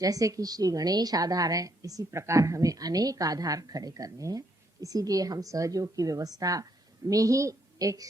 जैसे कि श्री गणेश आधार है, इसी प्रकार हमें अनेक आधार खड़े करने हैं। इसीलिए हम सहयोग की व्यवस्था में ही एक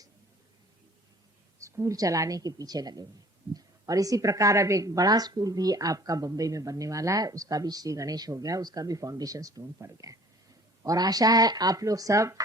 स्कूल चलाने के पीछे लगे हुए हैं। और इसी प्रकार अब एक बड़ा स्कूल भी आपका बम्बई में बनने वाला है, उसका भी श्री गणेश हो गया, उसका भी फाउंडेशन स्टोन पड़ गया है। और आशा है आप लोग सब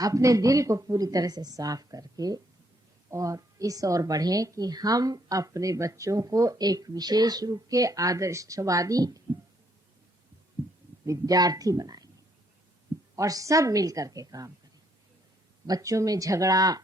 अपने दिल को पूरी तरह से साफ करके और इस ओर बढ़े कि हम अपने बच्चों को एक विशेष रूप के आदर्शवादी विद्यार्थी बनाएं और सब मिल करके काम करें। बच्चों में झगड़ा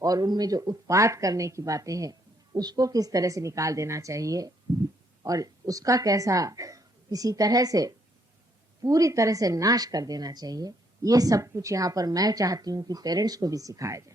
और उनमें जो उत्पात करने की बातें हैं उसको किस तरह से निकाल देना चाहिए और उसका कैसा किसी तरह से पूरी तरह से नाश कर देना चाहिए, ये सब कुछ यहाँ पर मैं चाहती हूँ कि पेरेंट्स को भी सिखाया जाए।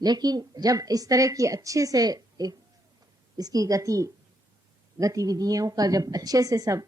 लेकिन जब इस तरह की अच्छे से एक इसकी गतिविधियों का जब अच्छे से सब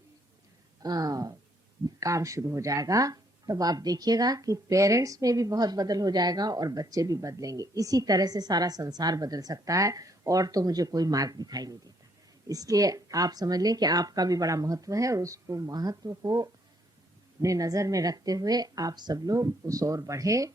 काम शुरू हो जाएगा तब आप देखिएगा कि पेरेंट्स में भी बहुत बदल हो जाएगा और बच्चे भी बदलेंगे। इसी तरह से सारा संसार बदल सकता है और तो मुझे कोई मार्ग दिखाई नहीं देता। इसलिए आप समझ लें कि आपका भी बड़ा महत्व है और उसको महत्व को अपने नज़र में रखते हुए आप सब लोग उस ओर बढ़े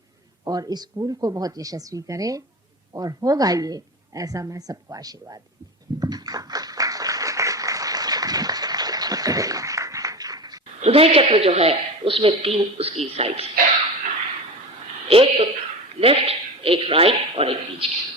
और इस स्कूल को बहुत यशस्वी करें और होगा ये, ऐसा मैं सबको आशीर्वाद दूँ। उदय चक्र जो है उसमें 3 उसकी साइड्स है, एक तो लेफ्ट, एक राइट और एक बीच की।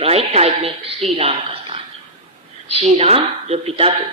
राइट साइड में श्री राम का स्थान है। श्री राम जो पिता तो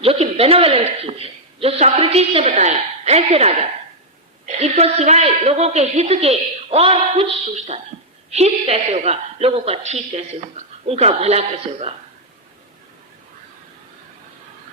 जो कि बेनेवोलेंट किंग है, जो सॉक्रेटिस ने बताया ऐसे राजा इनको सिवाय लोगों के हित के और कुछ सोचता नहीं। हित कैसे होगा, लोगों का ठीक कैसे होगा, उनका भला कैसे होगा।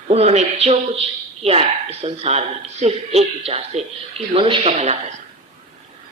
उन्होंने जो कुछ किया इस संसार में सिर्फ एक विचार से कि मनुष्य का भला कैसा।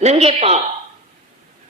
नंगे पांव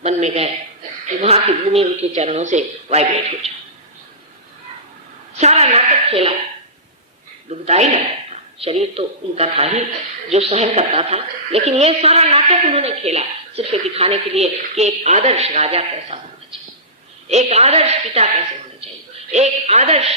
वन में गए कि वहां की भूमि उनके चरणों से वाइब्रेट हो जाए। सारा नाटक खेला, दुखदाई नाटक था, शरीर तो उनका था ही जो सहन करता था, लेकिन ये सारा नाटक उन्होंने खेला सिर्फ दिखाने के लिए कि एक आदर्श राजा कैसा होना चाहिए, एक आदर्श पिता कैसे होना चाहिए, एक आदर्श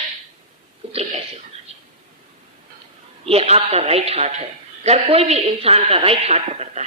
पुत्र कैसे होना चाहिए। ये आपका राइट हार्ट है। अगर कोई भी इंसान का राइट हार्ट पकड़ता है,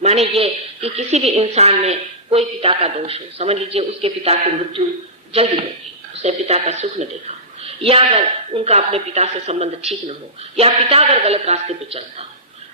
माने ये कि किसी भी इंसान में कोई पिता का दोष हो, समझ लीजिए उसके पिता की मृत्यु जल्दी होगी, उसने पिता का सुख न देखा, या अगर उनका अपने पिता से संबंध ठीक न हो, या पिता अगर गलत रास्ते पे चलता हो,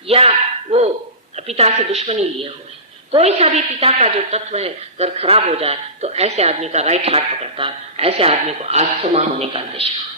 या वो पिता से दुश्मनी लिए हो, कोई सा भी पिता का जो तत्व है अगर खराब हो जाए तो ऐसे आदमी का राइट हार्ट पकड़ता है, ऐसे आदमी को अस्थमा होने का अंदेशा।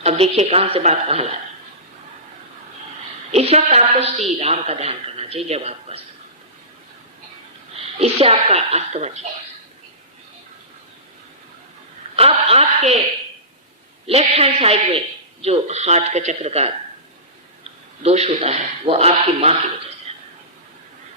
अब देखिए कहां से बात कहां ला रही। इस वक्त आपको श्री राम का ध्यान करना चाहिए जब आपको अस्थमा, इससे आपका अस्थमा ठीक। आप आपके लेफ्ट हैंड साइड में जो हार्ट के चक्र का दोष होता है वो आपकी मां की वजह से।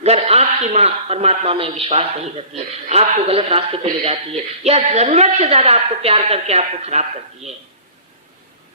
अगर आपकी मां परमात्मा में विश्वास नहीं करती है, आपको गलत रास्ते पे ले जाती है, या जरूरत से ज्यादा आपको प्यार करके आपको खराब करती है,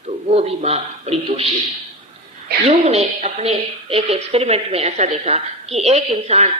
तो वो भी मां बड़ी दोषी है। यूंग ने अपने एक एक्सपेरिमेंट में ऐसा देखा कि एक इंसान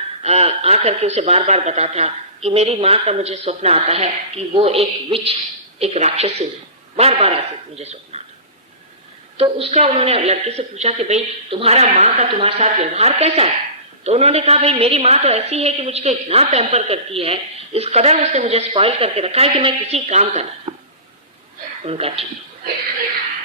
आकर के उसे बार बार बताता कि मेरी माँ का मुझे स्वप्न आता है कि वो एक विच, एक राक्षसी है, बार बार ऐसे मुझे स्वप्न आता। तो उसका उन्होंने लड़के से पूछा कि भाई तुम्हारा माँ का तुम्हारे साथ व्यवहार कैसा है। तो उन्होंने कहा भाई मेरी माँ तो ऐसी है कि मुझको इतना पैम्पर करती है, इस कदर उसने मुझे स्पॉइल करके रखा है कि मैं किसी काम का नहीं। उनका ठीक,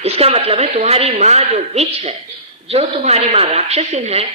इसका मतलब है तुम्हारी माँ जो विच है, जो तुम्हारी माँ राक्षसी है,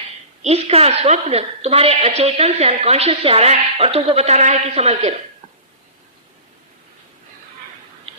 इसका स्वप्न तुम्हारे अचेतन से, अनकॉन्शियस से आ रहा है और तुमको बता रहा है कि संभल के रहो।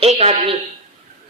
एक आदमी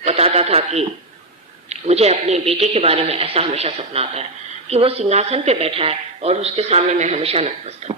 बताता था कि मुझे अपने बेटे के बारे में ऐसा हमेशा सपना आता है कि वो सिंहासन पे बैठा है और उसके सामने मैं हमेशा नतमस्तक हूं।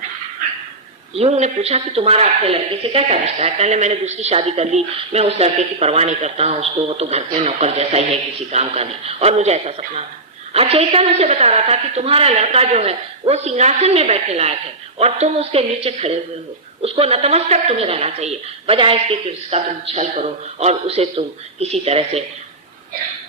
यूं ने पूछा कि तुम्हारा अपने लड़के से कैसा रिश्ता है। कहने मैंने दूसरी शादी कर ली, मैं उस लड़के की परवाह नहीं करता हूँ, उसको वो तो घर में नौकर जैसा ही है, किसी काम का नहीं। और मुझे ऐसा सपना था। अचेतन उसे बता रहा था कि तुम्हारा लड़का जो है वो सिंहासन में बैठने लायक है और तुम उसके नीचे खड़े हुए हो, उसको नतमस्तक तुम्हें रहना चाहिए, बजाय इसके कि उसका तुम छल करो और उसे तुम किसी तरह से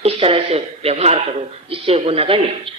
इस तरह से व्यवहार करो जिससे वो नगण्य हो जाए।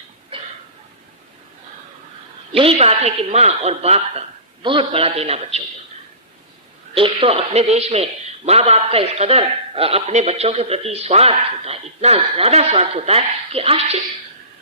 यही बात है कि माँ और बाप का बहुत बड़ा देना बच्चों को होता है। एक तो अपने देश में माँ बाप का इस कदर अपने बच्चों के प्रति स्वार्थ होता है, इतना ज्यादा स्वार्थ होता है कि आश्चर्य।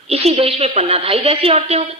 इसी देश में पन्नाधाई जैसी औरतें हो गई,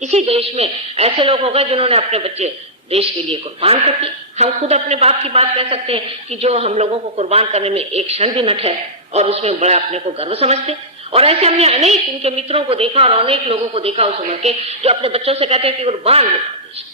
इसी देश में ऐसे लोग हो गए जिन्होंने अपने बच्चे देश के लिए कुर्बान कर दिए। हम खुद अपने बाप की बात कह सकते हैं कि जो हम लोगों को कुर्बान करने में एक क्षण भी न ठहरे और उसमें बड़ा अपने को गर्व समझते। और ऐसे हमने अनेक उनके मित्रों को देखा और अनेक लोगों को देखा उस उम्र के, जो अपने बच्चों से कहते हैं कि कुर्बान हो देश।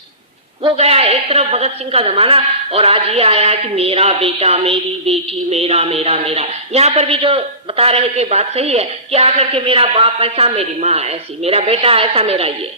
वो गया एक तरफ भगत सिंह का जमाना और आज ये आया है कि मेरा बेटा, मेरी बेटी, मेरा मेरा मेरा। यहाँ पर भी जो बता रहे थे बात सही है कि आकर के मेरा बाप ऐसा, मेरी माँ ऐसी, मेरा बेटा ऐसा, मेरा ये।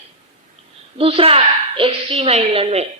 दूसरा एक्सट्रीम है इंग्लैंड में,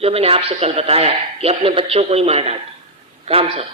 जो मैंने आपसे कल बताया कि अपने बच्चों को ही मार डालते, काम सर।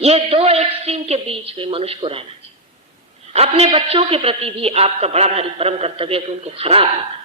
ये दो एक्सट्रीम के बीच में मनुष्य को रहना चाहिए। अपने बच्चों के प्रति भी आपका बड़ा भारी परम कर्तव्य है कि उनको खराब नहीं,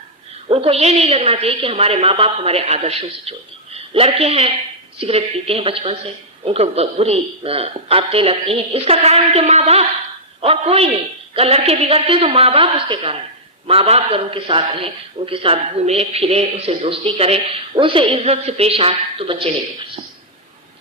उनको ये नहीं लगना चाहिए कि हमारे माँ बाप हमारे आदर्शों से छोड़ दें। लड़के हैं, सिगरेट पीते हैं बचपन से, उनको बुरी आदतें लगती हैं, इसका कारण उनके माँ बाप और कोई नहीं। अगर लड़के बिगड़ते हैं तो माँ बाप उसके कारण। माँ बाप अगर उनके साथ रहें, उनके साथ घूमे फिरे, उनसे दोस्ती करें, उनसे इज्जत से पेश आए, तो बच्चे नहीं बिगड़ सकते।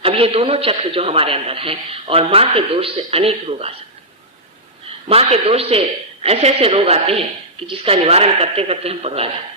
अब ये दोनों चक्र जो हमारे अंदर है, और माँ के दोष से अनेक रोग आ सकते हैं। माँ के दोष से ऐसे ऐसे रोग आते हैं कि जिसका निवारण करते करते हम पगला जाते हैं।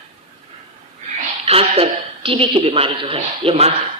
खासकर टीबी की बीमारी जो है, ये माँ से।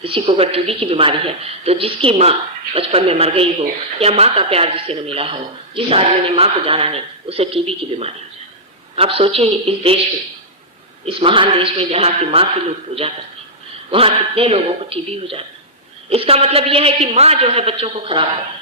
किसी को अगर टीबी की बीमारी है तो जिसकी माँ बचपन में मर गई हो या माँ का प्यार जिससे न मिला हो, जिस आदमी ने माँ को जाना नहीं, उसे टीबी की बीमारी हो जाए। आप सोचिए इस देश में, इस महान देश में जहाँ की माँ की लोग पूजा करते हैं, वहाँ कितने लोगों को टीबी हो जाती है। इसका मतलब यह है कि माँ जो है बच्चों को खराब कर रही है,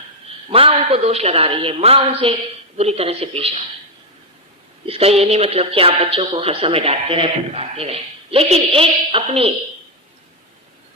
माँ उनको दोष लगा रही है, माँ उनसे बुरी तरह से पेश आ रही है। इसका ये नहीं मतलब कि आप बच्चों को हर समय डांटते रहे, फटकारते रहे, लेकिन एक अपनी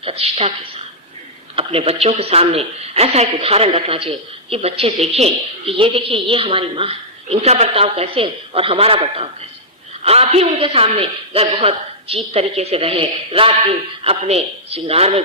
प्रतिष्ठा के साथ अपने बच्चों के सामने ऐसा एक उदाहरण रखना चाहिए कि बच्चे देखें कि ये देखिए ये हमारी माँ है, इनका बर्ताव कैसे है और हमारा बर्ताव कैसे। आप ही उनके सामने अगर बहुत चीप तरीके से रहे, रात दिन अपने श्रृंगार में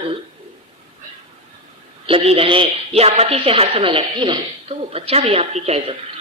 लगी रहे या पति से हर समय लगती रहे, तो वो बच्चा भी आपकी क्या इज्जत करे।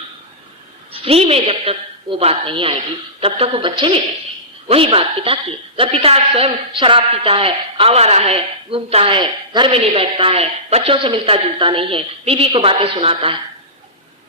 स्त्री में जब तक वो बात नहीं आएगी तब तक वो बच्चे में कैसे। वही बात पिता की। जब पिता स्वयं शराब पीता है, आवारा है, घूमता है, घर में नहीं बैठता है, बच्चों से मिलता जुलता नहीं है, बीवी को बातें सुनाता है,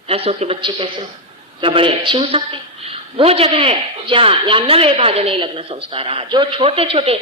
ऐसों के बच्चे कैसे क्या बड़े अच्छे हो सकते हैं। वो जगह है जहाँ या नवे भाजने लग्न संस्कार रहा, जो छोटे छोटे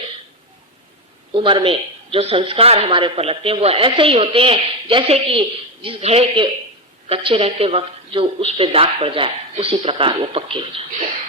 उम्र में जो संस्कार हमारे ऊपर लगते हैं वो ऐसे ही होते हैं जैसे कि जिस घड़े के कच्चे रहते वक्त जो उस पे दाग पड़ जाए, उसी प्रकार वो पक्के हो जाए।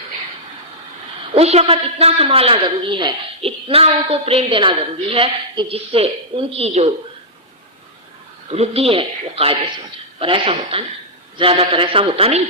उस वक्त इतना संभालना जरूरी है, इतना उनको प्रेम देना जरूरी है कि जिससे उनकी जो वृद्धि है वो कायदे से हो जाए। पर ऐसा होता नहीं, ज्यादातर ऐसा होता नहीं।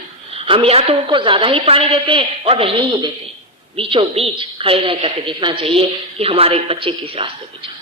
हम या तो उनको ज्यादा ही पानी देते हैं और नहीं ही देते हैं। बीचों बीच खड़े रह करके देखना चाहिए कि हमारे बच्चे किस रास्ते पे चल।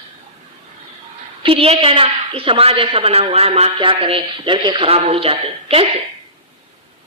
फिर ये कहना कि समाज ऐसा बना हुआ है, माँ क्या करे, लड़के खराब हो ही जाते हैं, कैसे?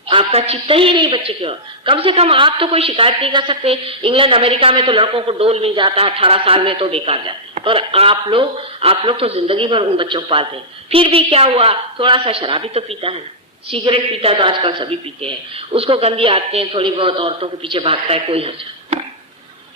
आपका चित्त ही नहीं बच्चे की ओर। कम से कम आप तो कोई शिकायत नहीं कर सकते। इंग्लैंड अमेरिका में तो लड़कों को डोल मिल जाता है, 18 साल में तो बेकार जाते हैं, पर आप लोग तो जिंदगी भर उन बच्चों को पालते हैं। फिर भी क्या हुआ, थोड़ा सा शराबी तो पीता है, सिगरेट पीता तो आजकल सभी पीते हैं, उसको गंदी आदतें थोड़ी बहुत औरतों के पीछे भागता है, कोई हर्ज।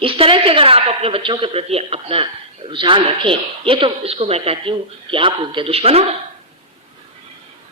इस तरह से अगर आप अपने बच्चों के प्रति अपना रुझान रखें, ये तो इसको मैं कहती हूँ कि आप उनके दुश्मन हो गए।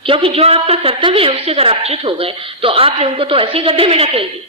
क्योंकि जो आपका कर्तव्य है उससे अगर आप च्युत हो गए तो आपने उनको तो ऐसे गड्ढे में ढकेल दिया।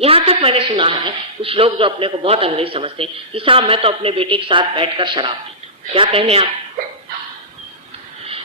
यहाँ तक मैंने सुना है कुछ लोग जो अपने को बहुत अंग्रेज समझते हैं कि साहब मैं तो अपने बेटे के साथ बैठकर शराब पीता। क्या कहने आप?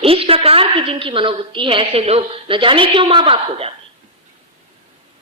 इस प्रकार की जिनकी मनोवृत्ति है, ऐसे लोग न जाने क्यों माँ बाप हो जाते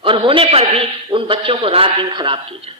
और होने पर भी उन बच्चों को रात दिन खराब किया जाता।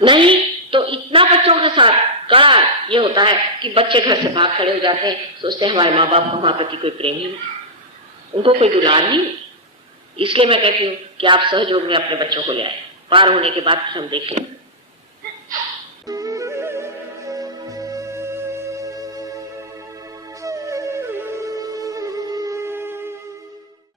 नहीं तो इतना बच्चों के साथ कड़ा ये होता है कि बच्चे घर से भाग खड़े हो जाते हैं, सोचते हैं हमारे माँ बाप को हमारे प्रति कोई प्रेम ही नहीं, उनको कोई दुलार नहीं। इसलिए मैं कहती हूँ कि आप सहयोग में अपने बच्चों को ले आए, पार होने के बाद हम देख लें।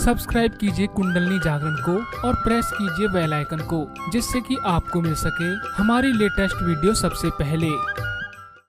सब्सक्राइब कीजिए कुंडलनी जागरण को और प्रेस कीजिए बेल आइकन को, जिससे कि आपको मिल सके हमारी लेटेस्ट वीडियो सबसे पहले।